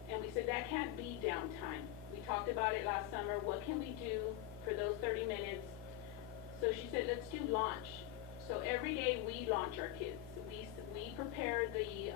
And we said that can't be downtime. We talked about it last summer. What can we do for those 30 minutes? So she said, let's do launch. So every day we launch our kids. We prepare the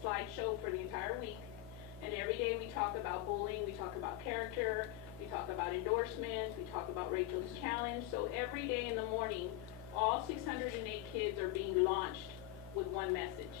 slideshow for the entire week. And every day we talk about bullying, we talk about character, we talk about endorsements, we talk about Rachel's challenge. So every day in the morning, all 608 kids are being launched with one message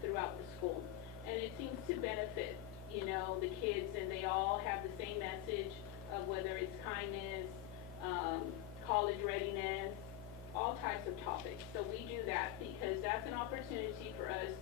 throughout the school. And it seems to benefit, you know, the kids, and they all have the same message of whether it's kindness, college readiness, all types of topics. So we do that because that's an opportunity for us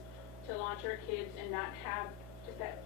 to launch our kids and not have just that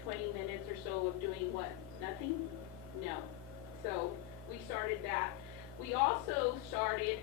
20 minutes or so of doing what? Nothing? No. So we started that. We also started,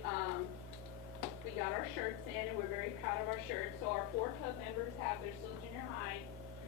we got our shirts in and we're very proud of our shirts. So our 4 club members have their SLU Junior High,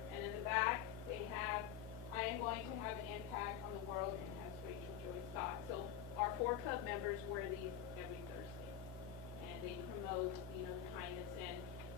and in the back they have, I am going to have an impact on the world, and it has Rachel Joy Scott. So our 4 club members wear these every Thursday, and they promote, you know, kindness,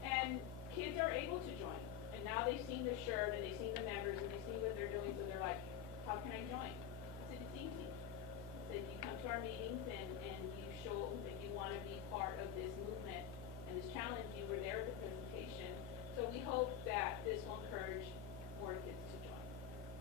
and kids are able to join. And now they've seen the shirt and they've seen the members and they see what they're doing, so they're like, how can I join? I said, it's easy. I said, you come to our meetings and you show that you want to be part of this movement and this challenge. You were there at the presentation. So we hope that this will encourage more kids to join.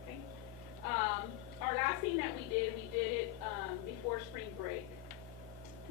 Okay? Our last thing that we did it before spring break,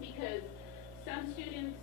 because some students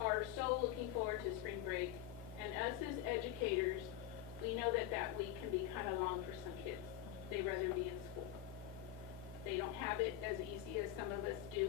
are so looking forward to spring break, and us as educators, we know that that week can be kind of long for some kids. They'd rather be in school. They don't have it as easy as some of us do,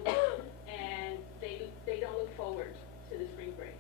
and they don't look forward to the spring break.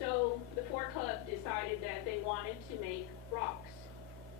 So the 4 Club decided that they wanted to make rocks.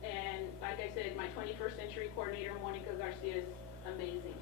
And like I said, my 21st century coordinator, Monica Garcia, is amazing.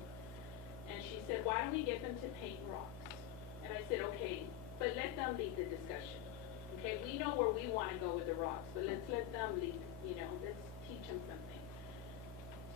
And she said, why don't we get them to paint rocks? And I said, okay, but let them lead the discussion. Okay, we know where we want to go with the rocks, but let's let them lead, you know, let's teach them something.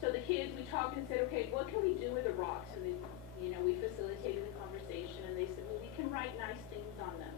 So the kids, we talked and said, okay, what can we do with the rocks? And they, you know, we facilitated the conversation, and they said, well, we can write nice things on them.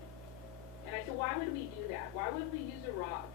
And I said, why would we do that? Why would we use a rock?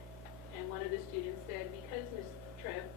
And one of the students said, because, Ms. Trev,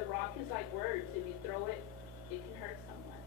the rock is like words. If you throw it, it can hurt someone.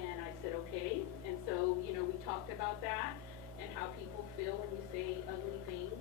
And I said, okay. And so, you know, we talked about that and how people feel when you say ugly things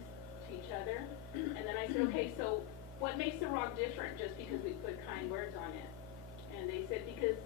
to each other. And then I said, okay, so what makes the rock different just because we put kind words on it? And they said, because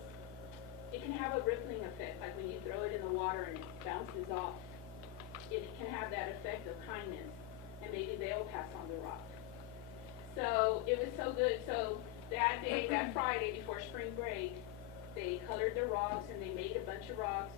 it can have a rippling effect, like when you throw it in the water and it bounces off. It can have that effect of kindness, and maybe they'll pass on the rock. So it was so good. So that day, that Friday before spring break, they colored the rocks and they made a bunch of rocks.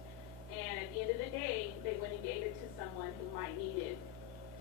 And at the end of the day, they went and gave it to someone who might need it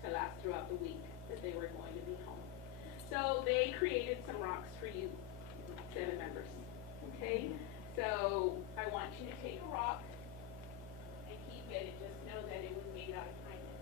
to last throughout the week that they were going to be home. So they created some rocks for you, 7 members. Okay? So I want you to take a rock and keep it, and just know that it was made out of kindness.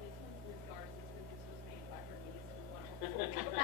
This one's Miss Garza's, but this was made by her niece who wanted to.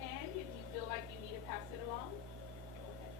And if you feel like you need to pass it along, okay.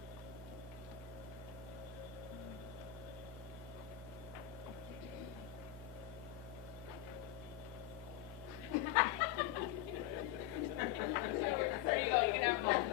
There you go, you can have them all.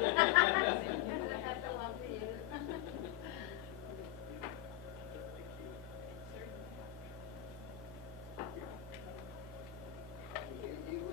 You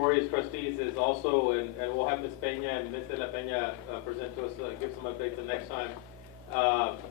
meritorious trustees is also, and we'll have Ms. Peña and Ms. De La Peña present to us, give some updates the next time.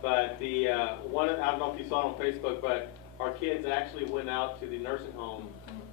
But the one, I don't know if you saw it on Facebook, but our kids actually went out to the nursing home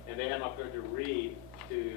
and they had an opportunity to read to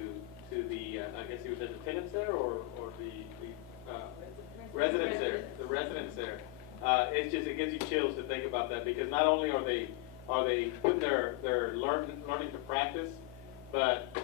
the, I guess he was at the tenants there or the residents there, the residents there. It's just, it gives you chills to think about that, because not only are they putting their learning to practice, but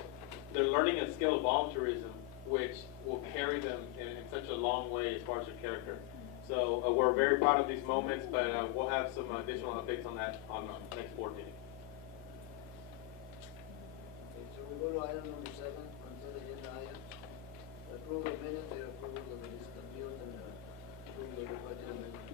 they're learning a skill of volunteerism, which will carry them in such a long way as far as their character. So we're very proud of these moments, but we'll have some additional updates on that on the next board meeting. Okay, so we go to item number 7, consent agenda items. Approval of minutes, the approval of the list of bills, and approval of the budget amendment.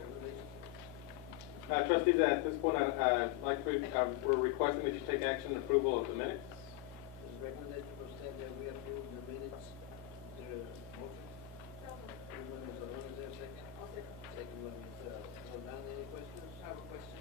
Recommendation? Trustees, at this point, we're requesting that you take action on approval of the minutes. It's recommended to proceed that we approve the minutes. Is there a motion? Moved by Ms. Arona, is there a second? I'll second. Second by Ms. Roldan, any questions? I have a question.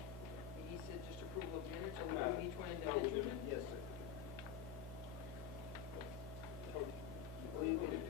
He said just approval of minutes, or we do each one individually? Yes, sir.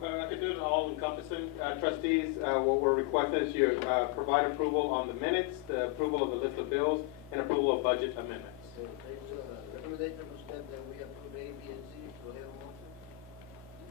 I could do it all encompassing. Trustees, what we're requesting is you provide approval on the minutes, the approval of the list of bills, and approval of budget amendments. So there's a recommendation to step that we approve A, B, and C. Do we have a motion?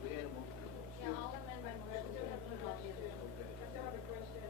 We had a motion. Yeah, I'll amend my motion to approve all the others. Okay. I still have a question.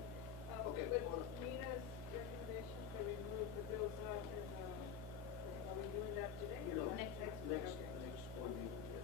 Okay, With hold on. Nina's recommendation to remove the bills out, are we doing that today? No, or next Okay. board meeting, yes.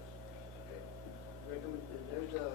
Okay. There's a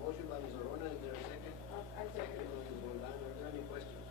motion by Ms. Arona, is there a second? I second. Second by Ms. Roldan, are there any questions?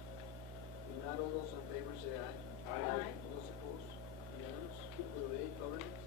If not, all those in favor say aye. Aye. All those opposed? Unanimous. Go to A, governance.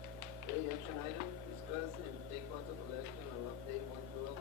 A, action item, discuss and take possible action on update 112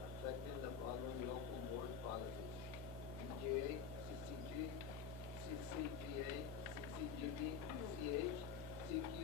affecting the following local board policies: CGA, CCG, CCGA, CCGB, CH, CQ,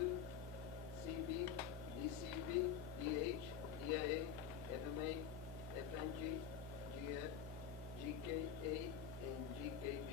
CB, DCB, DH, DIA, FMA, FNG, GF, GKA, and GKB.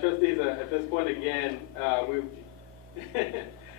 Trustees, at this point again,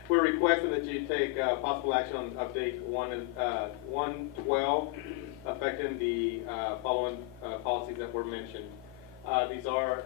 we're requesting that you take possible action on update 112 affecting the following policies that were mentioned. These are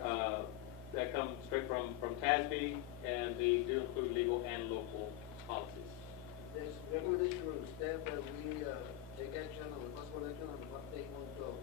that come straight from TASB, and they do include legal and local policies. There's recommendation from staff that we take action on the possible action on update 112.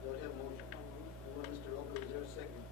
Do I have a motion? Moved by Mr. Lopez, is there a second?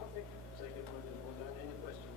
I'll second. Second by Ms. Roldan, any questions?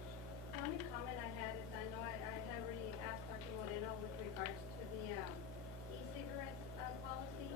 The only comment I had is, I know I had already asked Dr. Moreno with regards to the e-cigarette policy.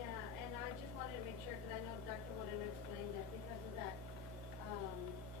Yeah, and I just wanted to make sure, because I know Dr. Moreno explained that because of that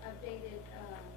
updated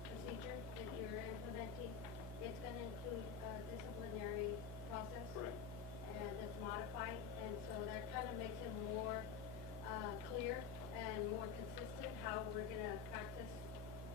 procedure that you're implementing, it's going to include a disciplinary process. Correct. And that's modified, and so that kind of makes it more clear and more consistent how we're going to practice,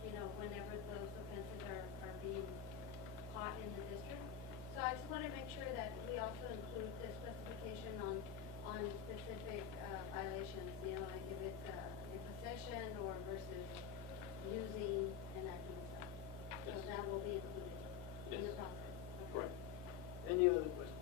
you know, whenever those offenses are being caught in the district. So I just want to make sure that we also include the specification on specific violations, you know, like if it's in possession or versus using and that kind of stuff. So Yes. that will be included in the Yes. process. Okay. Correct. Any other questions?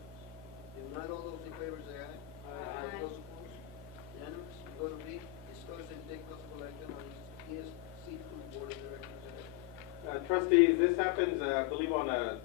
If not, all those in favor say aye. Aye. Those opposed? Unanimous. We go to B, discuss and take possible action on ESC2 Board of Directors election. Trustees, this happens, I believe, on a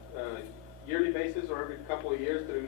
yearly basis or every couple of years through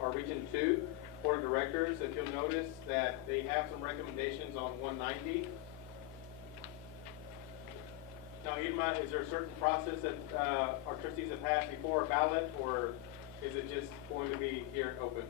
our Region 2 Board of Directors. If you'll notice that they have some recommendations on 190. Now, Irma, is there a certain process that our trustees have had before a ballot, or is it just going to be here open?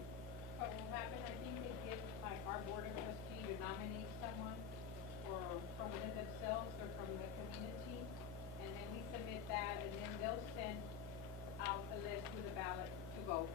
What will happen, I think they give like our board of trustees to nominate someone, or from within themselves or from the community, and then we submit that, and then they'll send out a list with a ballot to vote.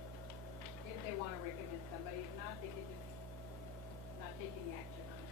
If they wanna recommend somebody, if not, they could just not take any action on it.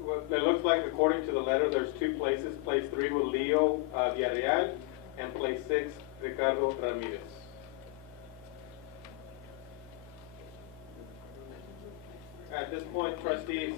Well, it looks like, according to the letter, there's two places. Place 3 with Leo Villarreal, and place 6, Ricardo Ramirez. At this point, trustees,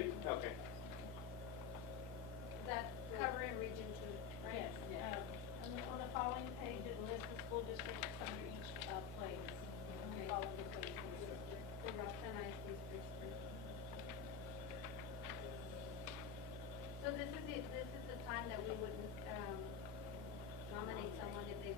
3? Okay. Is that covering Region 2, right? Yes, on the following page, it lists the school districts under each place. All of the places. So Roxanne, I see this first. So this is the time that we would, nominate someone if they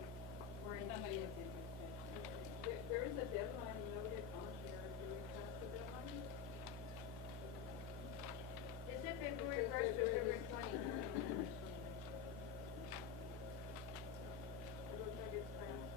were Somebody interested. is interested. There is a deadline noted on here, do we pass the deadline? Is it February 1st or February 20th? It looks like it's passed.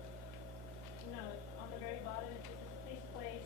No, on the very bottom, it says, please place,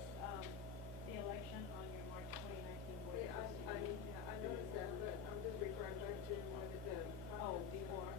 the election on your March 2019 board. Yeah, I noticed that, but I'm just referring back to what it said. Oh, before.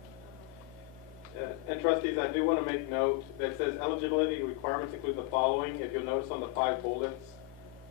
And trustees, I do want to make note that says eligibility requirements include the following. If you'll notice on the 5 bullets,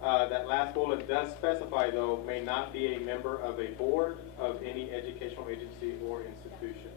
that last bullet does specify, though, may not be a member of a board of any educational agency or institution.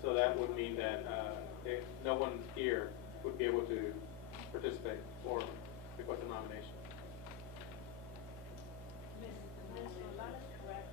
So that would mean that no one here would be able to participate or request a nomination. Ms. Roland is correct,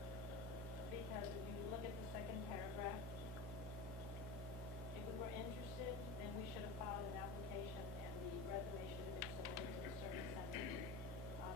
because if you look at the second paragraph, if we were interested, then we should have filed an application and the resume should have been submitted to the service center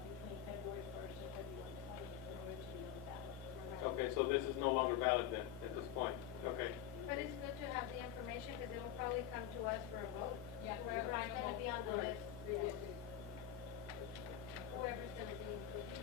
between February 1st and February 20th in order to be on the ballot. Okay, so this is no longer valid then at this point. Okay. But it's good to have the information because it will probably come to us for a vote. Yeah, Whoever's final gonna vote. be on the Right. list. Yeah. Whoever's gonna be included.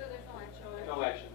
So there's no action. No action.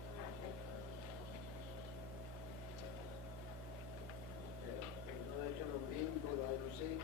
No action on B, we go to item C.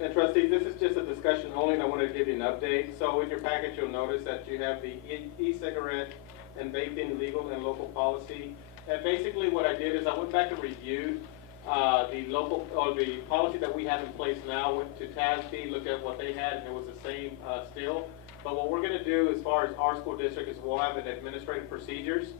And trustees, this is just a discussion only, and I wanted to give you an update. So in your package, you'll notice that you have the e-cigarette and vaping legal and local policy. And basically what I did is I went back and reviewed the local, or the policy that we have in place now, went to TASB, looked at what they had, and it was the same still. But what we're gonna do as far as our school district is we'll have an administrative procedures.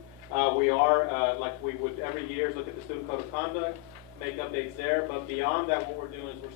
We are, like we would every year, look at the student code of conduct, make updates there, but beyond that, what we're doing is we're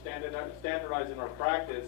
standardizing our practice.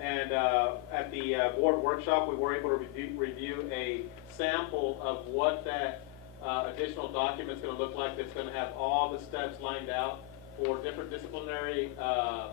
And at the board workshop, we were able to review a sample of what that additional document's going to look like. That's going to have all the steps lined out for different disciplinary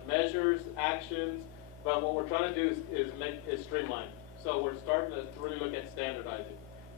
measures, actions. But what we're trying to do is streamline. So we're starting to really look at standardizing.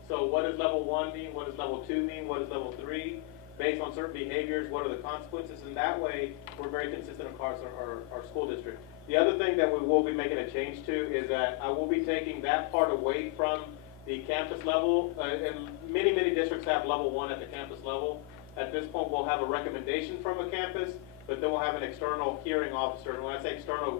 So what does level 1 mean? What does level 2 mean? What does level 3? Based on certain behaviors, what are the consequences? And that way, we're very consistent across our school district. The other thing that we will be making a change to is that I will be taking that part away from the campus level. And many districts have level 1 at the campus level. At this point, we'll have a recommendation from a campus, but then we'll have an external hearing officer. And when I say external, it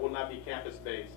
will not be campus-based.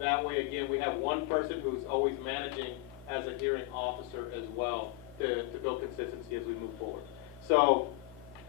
That way, again, we have one person who's always managing as a hearing officer as well to build consistency as we move forward. So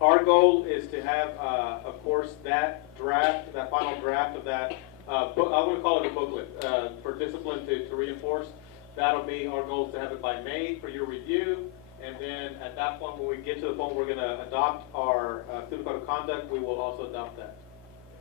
our goal is to have, of course, that final draft of that, I'm going to call it a booklet for discipline to reinforce. That'll be our goal is to have it by May for your review. And then at that point, when we get to the point we're going to adopt our student code of conduct, we will also adopt that.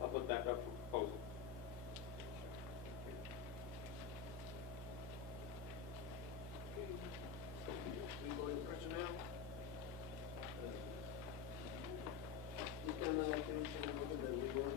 I'll put that up for proposal. We go to personnel. This time I think it's important that we go to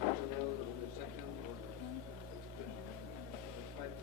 personnel on the second or right.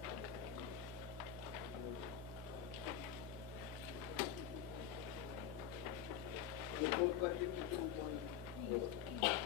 The code 552.4,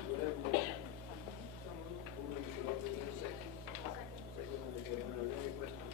whatever motion. Uno de los otros second. Second on the governor, any question?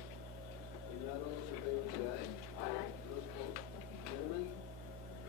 If not, all those in favor say aye. Aye. Those opposed? Amendment.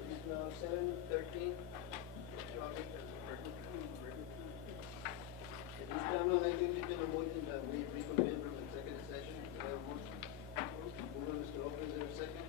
Please now 7:13. At this time, I think it's a motion that we reconvene from the executive session. Do I have a motion? Move on, Mr. Lopez, is there a second?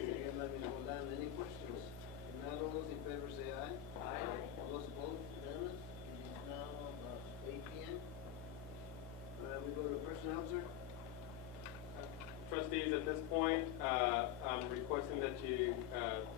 Second by Ms. Roland. Any questions? If not, all those in favor say aye. Aye. All those opposed? Unanimous. It is now 8 p.m. We go to personnel, sir. Trustees, at this point, I'm requesting that you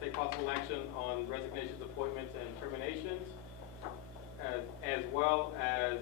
take possible action on resignations, appointments, and terminations. as well as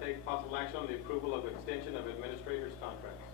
take possible action on the approval of extension of administrators' contracts,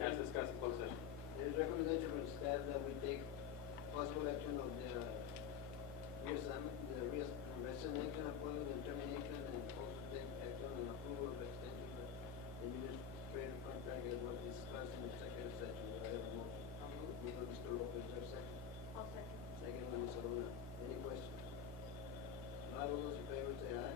as discussed in closed session. There's recommendation from staff that we take possible action of the resignation appointment and termination